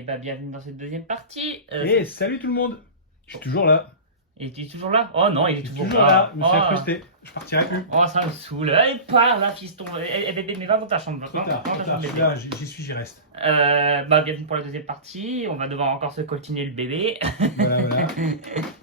Et bah bienvenue dans cette deuxième partie. Et salut tout le monde. Je suis toujours là. Et tu es toujours là? Oh non, il est Je suis toujours toujours là. là. Je me suis Oh. incrusté. Je partirai plus. Oh, ça me saoule. Allez, pars là, fiston. Eh, bébé, mais va dans ta chambre. Trop tard, trop tard. Je suis là, j'y suis, j'y reste. Bah bienvenue pour la deuxième partie. On va devoir encore se coltiner le bébé. Voilà, voilà.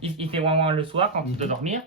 il fait ouin ouin le soir quand il doit dormir.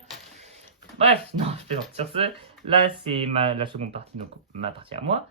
Bref, non, je plaisante. Sur ce, là c'est la seconde partie, donc ma partie à moi.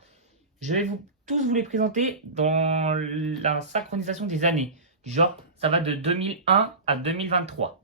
Je vais tous vous les présenter dans la synchronisation des années. Genre, ça va de 2001 à 2023.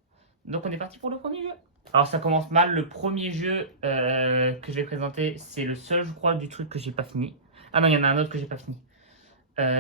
Donc on est parti pour le premier jeu. Alors ça commence mal. Le premier jeu que je vais présenter, c'est le seul, je crois, du truc que j'ai pas fini. Ah non, il y en a un autre que j'ai pas fini.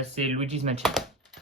C'est Luigi's Mansion.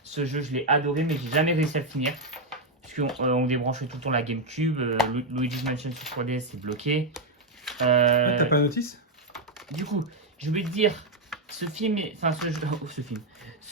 Ce jeu, je l'ai adoré, mais j'ai jamais réussi à le finir. Puisqu'on débranchait tout le temps la GameCube. Luigi's Mansion sur 3DS, c'est bloqué. T'as pas la notice? Du coup, je vais te dire, ce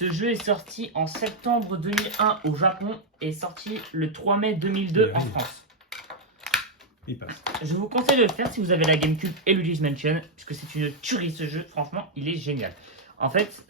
jeu est sorti en septembre 2001 au Japon et sorti le 3 mai 2002 en France. Il passe. Je vous conseille de le faire si vous avez la GameCube et Luigi's Mansion, puisque c'est une tuerie ce jeu, franchement, il est génial. En fait,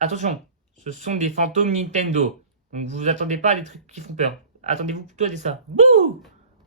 attention, ce sont des fantômes Nintendo, donc vous attendez pas à des trucs qui font peur. Attendez-vous plutôt à des ça. Bouh!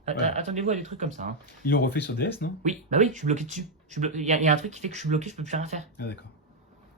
Ouais. Attendez-vous à des trucs comme ça. Hein. Ils l'ont refait sur DS, non? Oui, bah oui, je suis bloqué dessus. Il y a un truc qui fait que je suis bloqué, je peux plus rien faire. Ah d'accord.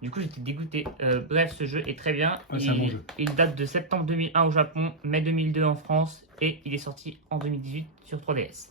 Du coup, j'étais dégoûté. Bref, ce jeu est très bien. Ouais, c'est un bon jeu. Il date de septembre 2001 au Japon, mai 2002 en France et il est sorti en 2018 sur 3DS.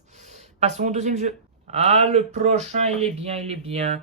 Passons au deuxième jeu. Ah, le prochain, il est bien, il est bien.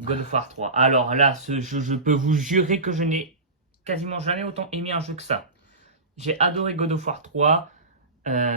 God of War 3. Alors là, ce jeu, je peux vous jurer que je n'ai quasiment jamais autant aimé un jeu que ça. J'ai adoré God of War 3.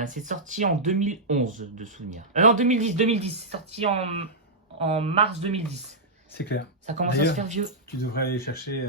C'est sorti en 2011 de souvenir. Non, 2010. C'est sorti en mars 2010. C'est clair. Ça commence à se faire vieux. Tu devrais aller chercher...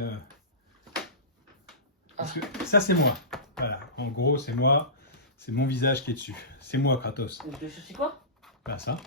Parce que ça, c'est moi. Voilà. En gros, c'est moi. C'est mon visage qui est dessus. C'est moi, Kratos. Je sais quoi? Bah ça.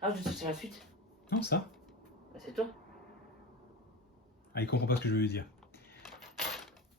Ah, je sais c'est la suite. Non, ça. Bah, c'est toi. Ah, il comprend pas ce que je veux lui dire.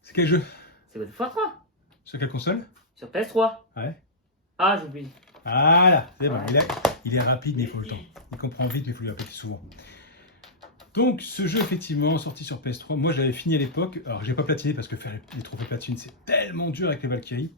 C'est quel jeu? C'est God of War 3. Sur quelle console? Sur PS3. Ouais. Ah, j'oublie. Voilà, c'est bon. Ouais. Il est rapide, mais il faut le temps. Il comprend vite, mais il faut lui répéter souvent. Donc, ce jeu, effectivement, sorti sur PS3. Moi, je l'avais fini à l'époque. Alors, j'ai pas platiné parce que faire les trophées platine, c'est tellement dur avec les Valkyries.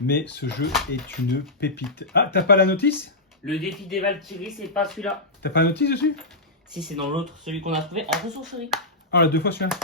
Mais ce jeu est une pépite. Ah, t'as pas la notice? Le défi des Valkyries, c'est pas celui-là. T'as pas la notice dessus? Si, c'est dans l'autre, celui qu'on a trouvé en ressourcerie. Ah, on l'a 2 fois celui-là.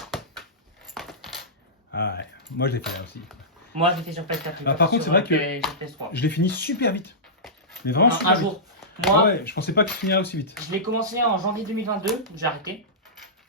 Ah ouais, moi je l'ai fait là aussi. Moi, j'ai fait sur PS4. Ah, par contre, c'est vrai que PS3. je l'ai fini super vite. Mais vraiment super Un vite. jour. Ah Moi, ouais, je pensais pas que tu finirais aussi vite. je l'ai commencé en janvier 2022. J'ai arrêté.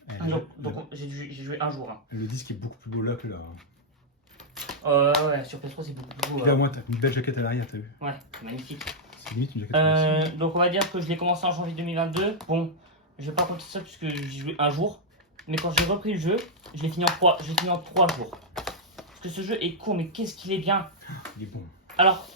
Eh, Un jour. Donc, j'ai joué un jour. Hein. le disque est beaucoup plus beau là que là. Ouais, sur PS3, c'est beaucoup plus beau. Là, au moins, t'as une belle jaquette à l'arrière, t'as vu? Ouais, c'est magnifique. C'est limite une jaquette à l'arrière. Donc on va dire que je l'ai commencé en janvier 2022. Bon, je vais pas compter ça puisque j'ai joué un jour. Mais quand j'ai repris le jeu, je l'ai fini en 3 jours. Parce que ce jeu est court, mais qu'est-ce qu'il est bien. Il est bon. Alors,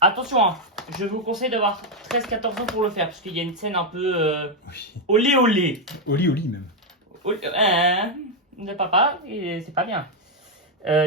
attention, hein, je vous conseille d'avoir 13-14 ans pour le faire. Parce qu'il y a une scène un peu Oui. olé olé. Oli même. De papa, et c'est pas bien.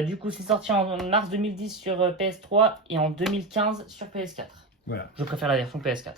Du coup, c'est sorti en mars 2010 sur PS3 et en 2015 sur PS4. Voilà. Je préfère la version PS4.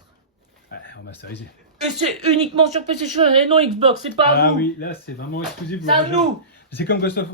Ouais, remasterisé. Et c'est uniquement sur PlayStation et non Xbox, c'est pas à Ah vous. oui, là c'est vraiment exclusif. C'est à nous. C'est comme Ghost of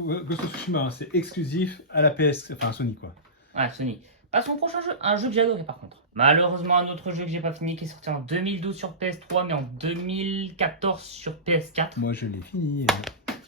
Tsushima, hein, c'est exclusif à la PS, enfin à Sony quoi. Ouais, Sony. Passons au prochain jeu, un jeu que j'ai adoré par contre. Malheureusement, un autre jeu que j'ai pas fini qui est sorti en 2012 sur PS3 mais en 2014 sur PS4. Moi je l'ai fini.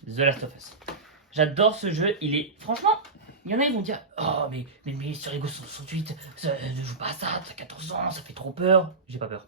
The Last of Us. J'adore ce jeu, il est... Franchement, il y en a, ils vont dire « Oh, mais sur Ego 68, ne joue pas à ça, t'as 14 ans, ça fait trop peur. » J'ai pas peur.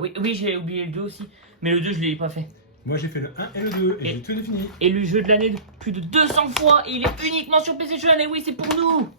Oui, j'ai oublié le 2 aussi. Mais le 2, je l'ai pas fait. Moi j'ai fait le 1 et le 2 et j'ai tout fini. Et le jeu de l'année de plus de 200 fois, et il est uniquement sur PlayStation, et oui, c'est pour nous.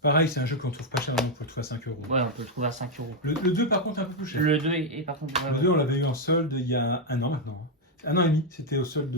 Pareil, c'est un jeu qu'on trouve pas cher, on peut le trouver à 5 euros. Ouais, on peut le trouver à 5 euros. Le 2 par contre est un peu plus cher. Le 2 est par contre... Le 2 on l'avait eu en solde il y a un an maintenant. Un an et demi, c'était au solde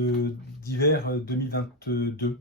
d'hiver 2022.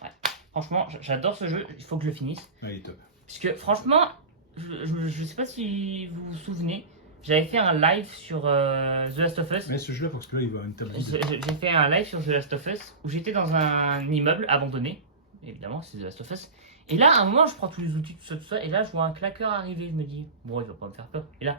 Ouais. Franchement, j'adore ce jeu, il faut que je le finisse. Ouais, il est top. Parce que franchement, je sais pas si vous vous souvenez, j'avais fait un live sur The Last of Us. Mais ce jeu là, parce que là il va avoir une table vide. J'ai fait un live sur The Last of Us où j'étais dans un immeuble abandonné. Évidemment, c'est The Last of Us. Et là, à un moment, je prends tous les outils, tout ça, et là, je vois un claqueur arriver. Je me dis, bon, il va pas me faire peur. Et là,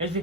et je fais,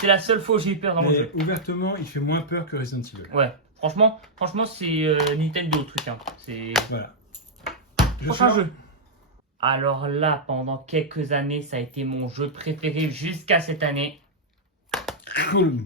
C'est la seule fois où j'ai eu peur dans mon Mais jeu. ouvertement, il fait moins peur que Resident Evil. Ouais, franchement c'est Nintendo le truc. Hein. C'est Voilà. prochain jeu. Alors là, pendant quelques années, ça a été mon jeu préféré jusqu'à cette année. Cool.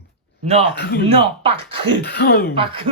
Non, non, pas que, Cool. pas que.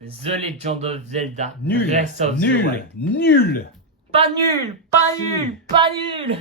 The Legend of Zelda. Nul. Breath of the Wild. Nul. Pas nul, pas Si. nul, pas nul.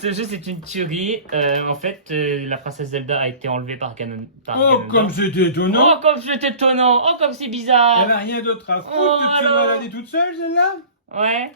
Ce jeu, c'est une tuerie. En fait, la princesse Zelda a été enlevée par Ganon. Oh, comme c'était étonnant. Oh, comme c'est étonnant. Oh, comme c'est Elle bizarre. n'a rien d'autre à foutre Oh, que de se alors. balader toute seule, celle-là. Ouais.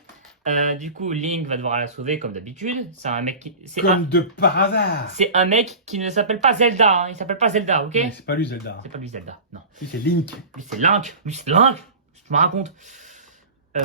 Du coup, Link va devoir la sauver comme d'habitude. C'est un mec qui. Comme de par hasard. C'est un mec qui ne s'appelle pas Zelda. Hein. Il s'appelle pas Zelda, ok? Mais c'est pas lui, Zelda. C'est pas lui Zelda. Non. Lui, c'est Link. Lui, c'est Link. Lui, c'est Link. Je me raconte.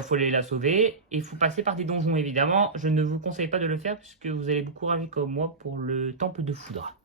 Faut aller la sauver. Et il faut passer par des donjons, évidemment. Je ne vous conseille pas de le faire puisque vous allez beaucoup rager comme moi pour le temple de foudre.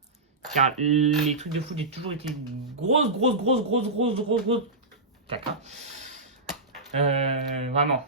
Car les trucs de foudre, j'ai toujours été grosse caca. Vraiment.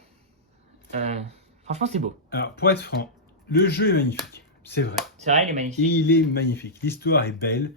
Franchement, c'est beau. Alors, pour être franc, le jeu est magnifique. C'est vrai. C'est vrai, il est magnifique. Il est magnifique. L'histoire est belle.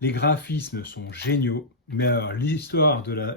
Les graphismes sont géniaux. Mais alors, l'histoire de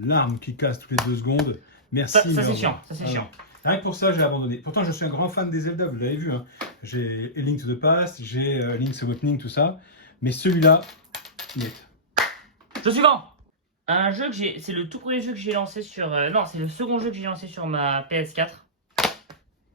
l'arme qui casse toutes les 2 secondes, merci. Ça mais c'est au revoir. chiant. Ça, c'est Ah, chiant. Rien que pour ça, j'ai abandonné. Pourtant, je suis un grand fan des Zelda, vous l'avez vu. Hein. J'ai A Link to the Past, j'ai Link's Awakening, tout ça. Mais celui-là, net. Jeu suivant. Un jeu que j'ai. C'est le tout premier jeu que j'ai lancé sur. Non, c'est le second jeu que j'ai lancé sur ma PS4.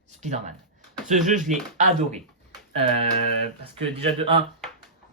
Spider-Man. Ce jeu, je l'ai adoré. Parce que déjà, de 1,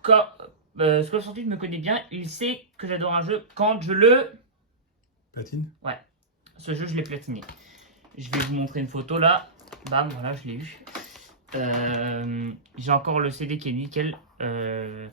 quand. 68 me connaît bien, il sait que j'adore un jeu quand je le. Platine. Ce jeu, je l'ai platiné. Je vais vous montrer une photo là. Bam, voilà, je l'ai eu. J'ai encore le CD qui est nickel. Ouais,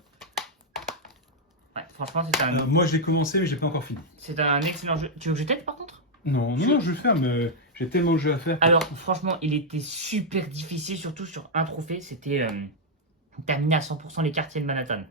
franchement, Moi, je l'ai commencé, mais j'ai pas encore fini. c'est un excellent jeu. Tu veux que je t'aide par contre? Non, je vais le faire, mais j'ai tellement de jeux à faire. Alors, franchement, il était super difficile, surtout sur un trophée. C'était terminer à 100% les quartiers de Manhattan.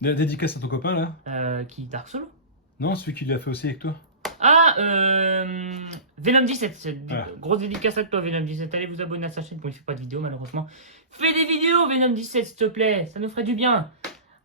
La dédicace à ton copain, là? Qui Dark Solo? Non, celui qui l'a fait aussi avec toi? Ah, Venom 17. Voilà. Grosse dédicace à toi, Venom 17. Allez vous abonner à sa chaîne. Bon, il fait pas de vidéo, malheureusement. Fais des vidéos, Venom 17, s'il te plaît. Ça nous ferait du bien.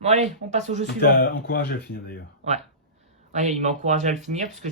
Bon, allez, on passe au jeu Il suivant. t'a encouragé à le finir, d'ailleurs. Ouais, il m'a encouragé à le finir, parce que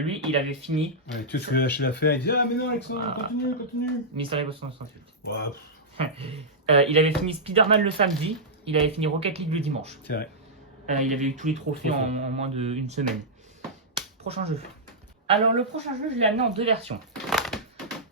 lui, il avait fini Ouais, tu veux que lâcher l'affaire, il dit ah mais non Alexandre, Ah. continue. Mystery Boss 168. Ouais, Il avait fini Spider-Man le samedi. Il avait fini Rocket League le dimanche. c'est vrai. Il avait eu tous les trophées en moins d'une semaine. Prochain jeu. Alors, le prochain jeu, je l'ai amené en 2 versions.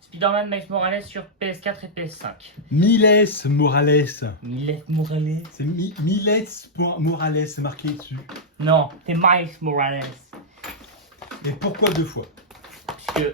Spider-Man Miles Morales sur PS4 et PS5. Miles Morales. Miles Morales. C'est Miles.Morales, c'est marqué dessus. Non, c'est Miles Morales. Et pourquoi 2 fois? Puisque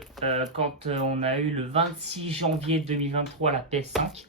quand on a eu le 26 janvier 2023 la PS5,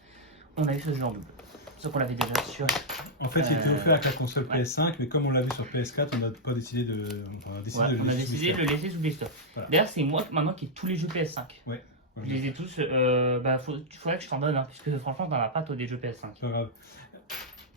on a eu ce jeu en double. Sauf qu'on l'avait déjà sur. En fait, il était offert avec la console ouais. PS5, mais comme on l'a vu sur PS4, on n'a pas décidé de. On a décidé Ouais, de on a le laisser décidé sous de le laisser sous blister. Voilà. D'ailleurs, c'est moi maintenant qui ai tous les jeux PS5. Ouais. Je les ai tous. Faudrait que je t'en donne, hein, puisque franchement, t'en as pas toi des jeux PS5. C'est pas grave.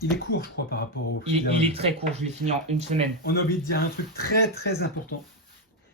Il est court, je crois, par rapport au. Il est très court, je l'ai fini en 1 semaine. On a oublié de dire un truc très très important.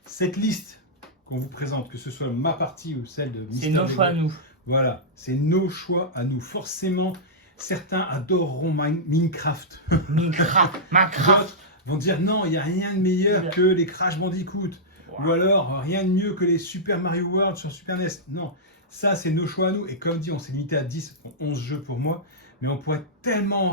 Cette liste qu'on vous présente, que ce soit ma partie ou celle de C'est Mister nos Lego, choix à nous. Voilà, c'est nos choix à nous. Forcément, certains adoreront Minecraft. Minecraft. D'autres vont dire non, il n'y a rien de meilleur que les Crash Bandicoot. Ou alors, rien de mieux que les Super Mario World sur Super NES. Non, ça, c'est nos choix à nous. Et comme dit, on s'est limité à 10, 11 jeux pour moi. Mais on pourrait tellement en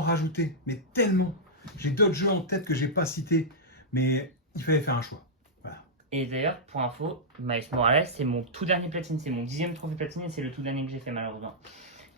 rajouter. Mais tellement. J'ai d'autres jeux en tête que j'ai pas cités. Mais il fallait faire un choix. Voilà. Et d'ailleurs, pour info, Miles Morales, c'est mon tout dernier platine. C'est mon 10e trophée platine et c'est le tout dernier que j'ai fait, malheureusement.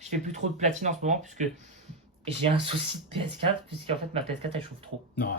Je fais plus trop de platine en ce moment, puisque j'ai un souci de PS4, puisqu'en fait, ma PS4, elle chauffe trop. Non,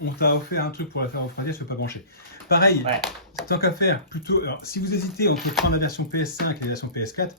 on t'a offert un truc pour la faire refroidir, je ne peux pas brancher. Pareil, Ouais. tant qu'à faire, plutôt. Alors, si vous hésitez entre prendre la version PS5 et la version PS4,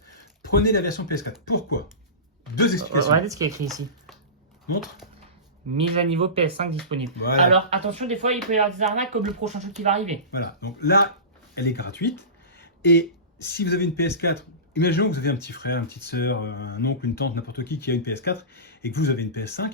prenez la version PS4. Pourquoi? 2 explications. Regardez ce qu'il y a écrit ici. Montre. Mise à niveau PS5 disponible. Voilà. Alors attention, des fois il peut y avoir des arnaques comme le prochain jeu qui va arriver. Voilà, donc là, elle est gratuite. Et si vous avez une PS4, imaginons que vous avez un petit frère, une petite soeur, un oncle, une tante, n'importe qui a une PS4 et que vous avez une PS5.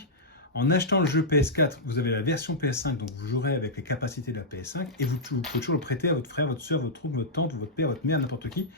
En achetant le jeu PS4, vous avez la version PS5, donc vous jouerez avec les capacités de la PS5 et vous pouvez toujours le prêter à votre frère, votre soeur, votre oncle, votre tante, votre père, votre mère, n'importe qui,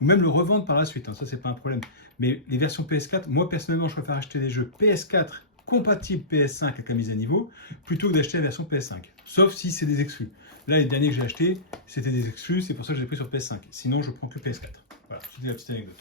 ou même le revendre par la suite. Hein, ça, c'est pas un problème. Mais les versions PS4, moi personnellement, je préfère acheter des jeux PS4 compatible PS5 avec la mise à niveau, plutôt que d'acheter la version PS5. Sauf si c'est des exclus. Là, les derniers que j'ai achetés, c'était des exclus, c'est pour ça que je l'ai pris sur PS5. Sinon, je prends que PS4. Voilà, c'était la petite anecdote.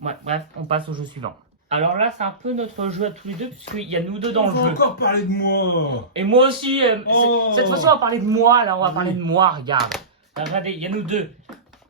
Ouais, bref, on passe au jeu suivant. Alors là, c'est un peu notre jeu à tous les deux, puisqu'il y a nous deux dans On le va jeu. encore parler de moi. Et moi aussi, Oh. cette fois-ci, on va parler de moi, là, on va Oui. parler de moi, regarde. Regardez, il y a nous deux.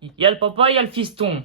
Il y a le papa, il y a le fiston.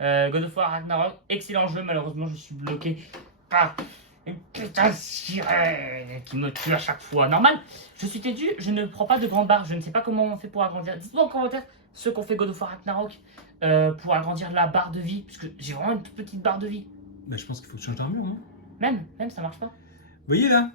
God of War Ragnarok, excellent jeu, malheureusement, je suis bloqué par une putain de sirène qui me tue à chaque fois. Normal, je suis têtu, je ne prends pas de grande barre, je ne sais pas comment on fait pour agrandir. Dites-moi en commentaire ceux qui ont fait God of War Ragnarok pour agrandir la barre de vie, parce que j'ai vraiment une toute petite barre de vie. Bah, je pense qu'il faut que tu changes d'armure, non? Même, ça marche pas. Vous voyez là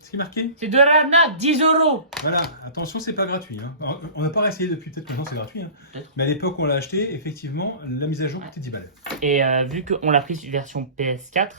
ce qui est marqué? C'est de l'arnaque, 10 €. Voilà, attention, c'est pas gratuit. Hein. On n'a pas réessayé depuis, peut-être maintenant c'est gratuit. Hein. Peut-être. Mais à l'époque où on l'a acheté, effectivement, la mise à jour coûtait 10 balles. Et vu qu'on l'a pris sur version PS4,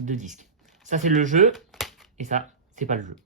2 disques. Ça c'est le jeu, et ça c'est pas le jeu.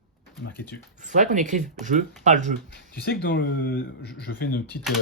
Marqué dessus. Faudrait qu'on écrive jeu, pas le jeu. Tu sais que dans le. Je fais une petite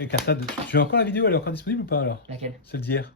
écartade. Tu as encore la vidéo, elle est encore disponible ou pas alors? Laquelle? Celle d'hier.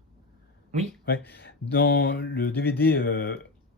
Oui. Ouais. Dans le DVD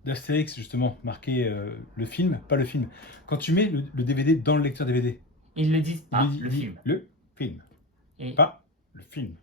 d'Astérix, justement, marqué le film, pas le film. Quand tu mets le DVD dans le lecteur DVD, Ils le disent pas, il dit- le il dit film. Le film. Et... Pas le film.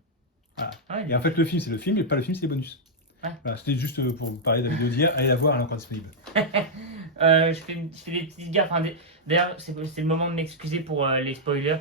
Ouais, Et en fait, le film, c'est le film, et pas le film, c'est les bonus. Ouais. Voilà, c'était juste pour vous parler de la vidéo d'hier. Allez la voir, elle est encore disponible. je fais des petites gaffes. Enfin, d'ailleurs, c'est le moment de m'excuser pour les spoilers.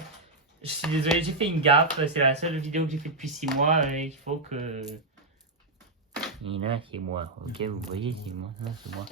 Je suis désolé, j'ai fait une gaffe. C'est la seule vidéo que j'ai fait depuis 6 mois. Et il faut que. Et là, c'est moi. Ok, vous voyez, c'est moi. Là, c'est moi.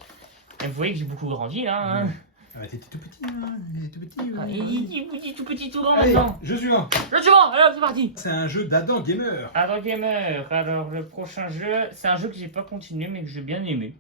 Et vous voyez que j'ai beaucoup grandi là. Hein. Ah, bah, t'étais tout petit, hein. T'étais tout petit. Ah, il est tout petit, tout grand Allez, maintenant. jeu suivant. Le suivant, alors c'est parti. C'est un jeu d'Adam Gamer. Adam Gamer, alors le prochain jeu, c'est un jeu que j'ai pas continué mais que j'ai bien aimé.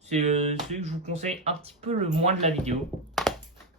C'est celui que je vous conseille un petit peu le moins de la vidéo.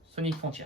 Sonic Frontier.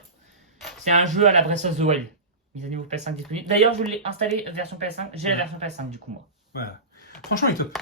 C'est un jeu à la Breath of the Wild. Mise à niveau PS5 disponible. D'ailleurs, je l'ai installé version PS5. J'ai la version PS5 du coup, moi. Voilà. Franchement, il est top.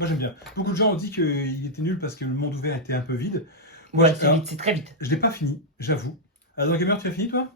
Moi, j'aime bien. Beaucoup de gens ont dit qu'il était nul parce que le monde ouvert était un peu vide. Moi, Ouais, c'est vite, c'est très vite. Je l'ai pas fini, j'avoue. Adam Gamer, tu as fini, toi?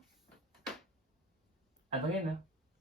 Adam Gamer.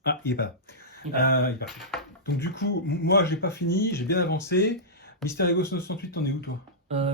Ah, il est pas là. Il va. Il est parti. Donc, du coup, moi, j'ai pas fini, j'ai bien avancé. Mister Ego 968, t'en es où, toi?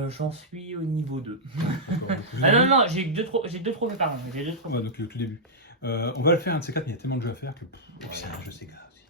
J'en suis au niveau 2. D'accord, donc, vous Ah avez- non, j'ai deux trophées par an. J'ai deux trophées. Ouais, donc, au tout début. On va le faire un de ces quatre, mais il y a tellement de jeux à faire que. Et puis, c'est un jeu Sega aussi.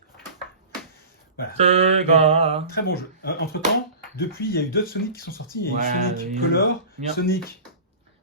Voilà. Sega. Très bon jeu. Entre temps, depuis, il y a eu d'autres Sonic qui sont sortis. Il y a eu Ouais, Sonic Color, bien. Sonic.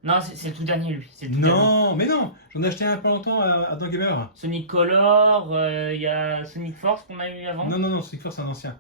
Non, c'est le tout dernier lui. C'est le tout dernier. Non, mais non, j'en ai acheté un pas longtemps à Adam Gamer. Sonic Color, il y a Sonic Force qu'on a eu avant. Non, Sonic Force, c'est un ancien.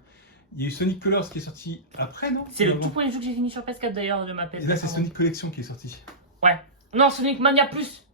Il y a eu Sonic Colors qui est sorti après, non? C'est le Avant. tout premier jeu que j'ai fini sur PS4 d'ailleurs de ma PS4. Et là, c'est Sonic Collection qui est sorti. Ouais. Non, Sonic Mania Plus.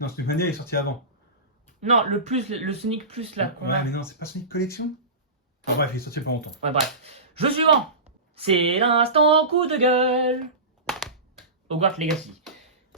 Non, Sonic Mania est sorti avant. Non, le plus, le Sonic Plus là qu'on Ouais, a. mais non, c'est pas Sonic Collection. Enfin, bref, il est sorti il y a pas longtemps. Ouais, bref. Jeu suivant. C'est l'instant coup de gueule. Hogwarts Legacy.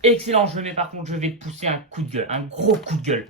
Excellent jeu, mais par contre, je vais te pousser un coup de gueule. Un gros coup de gueule.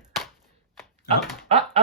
Ah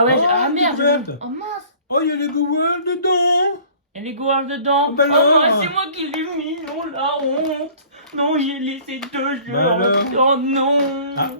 ouais, Oh, ah merde. découverte. Oh mince. Oh, il y a les Go World dedans. Il y a les goals dedans. Oh, bah Oh alors. non, c'est moi qui l'ai mis. Oh la honte. Non, j'ai laissé 2 jeux. Bah alors. Oh non. Ah.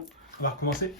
On va recommencer.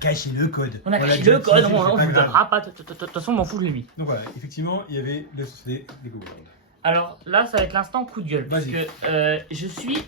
Cacher le code. On a Voilà, caché le code, c'est on pas vous grave. donnera pas. De toute façon, on m'en fout, je l'ai mis. Donc voilà, effectivement, il y avait les Go World. Alors là, ça va être l'instant coup de gueule. Parce Vas-y. que je suis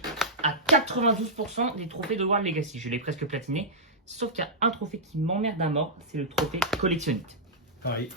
à 92% des trophées de World Legacy. Je l'ai presque platiné. Sauf qu'il y a un trophée qui m'emmerde à mort. C'est le trophée collectionnite. Pareil.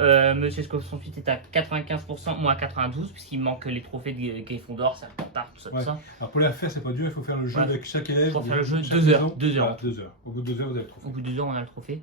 Monsieur Scope 68 est à 95%, moi à 92%, puisqu'il manque les trophées de Gryffondor, ça repart, tout ça, Ouais. tout ça. Alors pour les faire, c'est pas dur, il faut faire le jeu Ouais. avec chaque élève. Faut faire le jeu chaque 2 heures, maison. 2 heures. Voilà, 2 heures. Au bout de 2 heures, vous avez le trophée. Au bout de 2 heures, on a le trophée.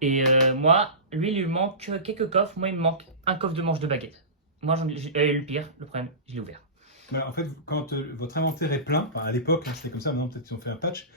Et moi, lui, il lui manque quelques coffres. Moi, il me manque un coffre de manche de baguette. Moi, le pire, le problème, je l'ai ouvert. Voilà, en fait, quand votre inventaire est plein, enfin, à l'époque, hein, c'était comme ça, maintenant peut-être qu'ils ont fait un patch.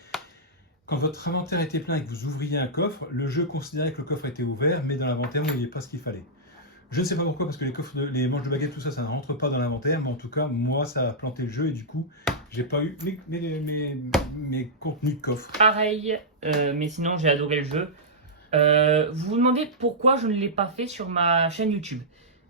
Quand votre inventaire était plein et que vous ouvriez un coffre, le jeu considérait que le coffre était ouvert, mais dans l'inventaire, il n'y avait pas ce qu'il fallait. Je ne sais pas pourquoi, parce que les coffres, les manches de baguette, tout ça, ça ne rentre pas dans l'inventaire, mais en tout cas, moi, ça a planté le jeu et du coup, j'ai pas eu mes contenus de coffre. Pareil, mais sinon, j'ai adoré le jeu. Vous vous demandez pourquoi je ne l'ai pas fait sur ma chaîne YouTube.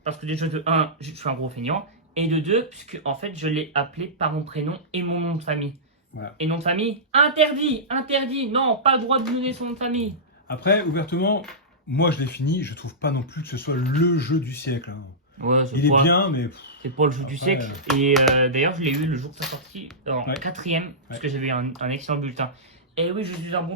Parce que déjà, de 1, je suis un gros feignant. Et de 2, puisque en fait, je l'ai appelé par mon prénom et mon nom de famille. Voilà. Et nom de famille, interdit, interdit. Non, pas le droit de donner son nom de famille. Après, ouvertement, moi je l'ai fini, je trouve pas non plus que ce soit le jeu du siècle. Hein. Ouais, Il est bien, mais... c'est pas le jeu du Après, siècle. Et d'ailleurs, je l'ai eu le jour de sa sortie, en Ouais. 4ème, parce Ouais. que j'avais eu un excellent bulletin. Et oui, je suis un bon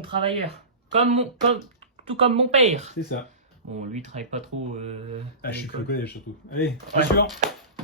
travailleur. Tout comme mon père. C'est ça. Bon, lui, il travaille pas trop. Ah, à je suis plus l'école. au collège surtout. Allez, Ouais. suivant.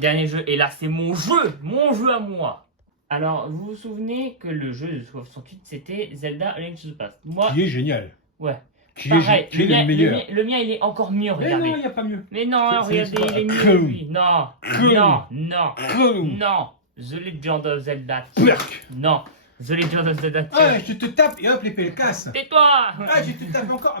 Dernier jeu, et là, c'est mon jeu à moi. Alors, vous vous souvenez que le jeu de 68, c'était Zelda A Link to the Past. Moi, Qui est génial. ouais. Qui Pareil, est, qui est le mien, meilleur. le mien, il est encore mieux, Mais regardez. non, il n'y a pas mieux. Mais non, C'est regardez, il est mieux, Clone. lui. Non, Clone. non. Clone. Non, The Legend of Zelda. Perk. Non, The Legend of Zelda. Ah, je te tape et hop, l'épée elle casse. Tais-toi. Ah, je te tape encore. Ah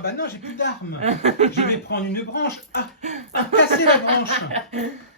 bah non, j'ai plus d'armes. Je vais prendre une branche. Ah, casser la branche.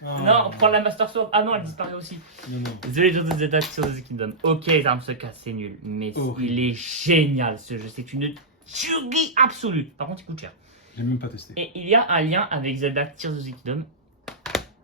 Oh. Non, prends la Master Sword. Ah non, elle disparaît aussi. Non, non. The Legend of Zelda Tears of the Kingdom. Ok, les armes se cassent, c'est nul. Mais Horrible. il est génial ce jeu. C'est une tuerie absolue. Par contre, il coûte cher. J'ai même pas testé. Et il y a un lien avec Zelda Tears of the Kingdom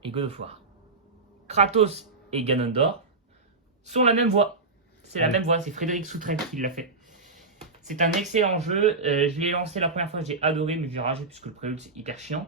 et God of War. Kratos et Ganondorf sont la même voix. C'est la Ouais. même voix, c'est Frédéric Soutrel qui l'a fait. C'est un excellent jeu. Je l'ai lancé la première fois, j'ai adoré, mais j'ai ragé puisque le prélude c'est hyper chiant.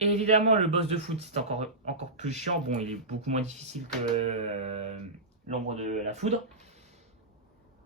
Et évidemment, le boss de foot c'est encore plus chiant. Bon, il est beaucoup moins difficile que l'ombre de la foudre.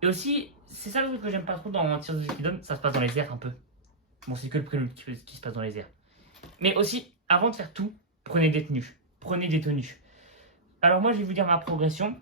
Et aussi, c'est ça le truc que j'aime pas trop dans Tears of the Kingdom, ça se passe dans les airs un peu. Bon, c'est que le prélude qui se passe dans les airs. Mais aussi, avant de faire tout, prenez des tenues. Prenez des tenues. Alors moi, je vais vous dire ma progression.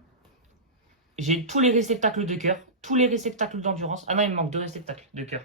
J'ai tous les réceptacles de cœur, tous les réceptacles d'endurance. Ah non, il me manque 2 réceptacles de cœur.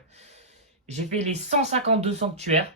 J'ai fait les 152 sanctuaires.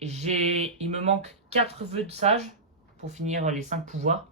Il me manque 4 vœux de sage pour finir les 5 pouvoirs.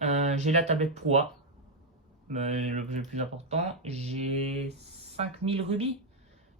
J'ai la tablette proie, l'objet le plus important. J'ai 5000 rubis.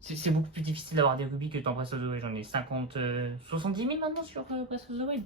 C'est beaucoup plus difficile d'avoir des rubis que dans Breath of the Wild. J'en ai 70 000 maintenant sur Breath of the Wild.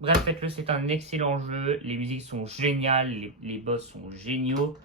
Bref, faites-le, c'est un excellent jeu. Les musiques sont géniales, les boss sont géniaux.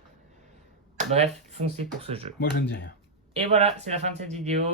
Bref, foncez pour ce jeu. Moi je ne dis rien. Et voilà, c'est la fin de cette vidéo.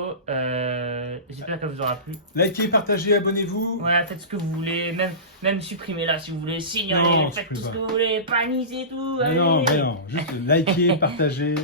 J'espère qu'elle vous aura plu. Likez, partagez, abonnez-vous. Voilà, faites ce que vous voulez, même supprimez-la si vous voulez, signaler, Non, faites supprime tout ce pas. que vous voulez, panisez tout. Mais Allez. non, mais non. Juste likez, partagez,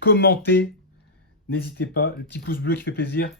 commentez. N'hésitez pas. Le petit pouce bleu qui fait plaisir.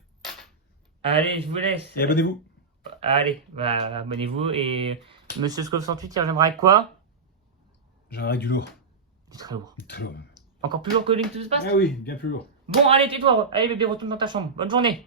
Allez, je vous laisse. Et abonnez-vous. Allez, bah, abonnez-vous et Monsieur Scov 108 il reviendra avec quoi? J'en ai du lourd. C'est très lourd. Très lourd même. Encore plus lourd que Link to the Past? Ah oui, bien plus lourd. Bon, allez, tais-toi. Allez, bébé, retourne dans ta chambre. Bonne journée.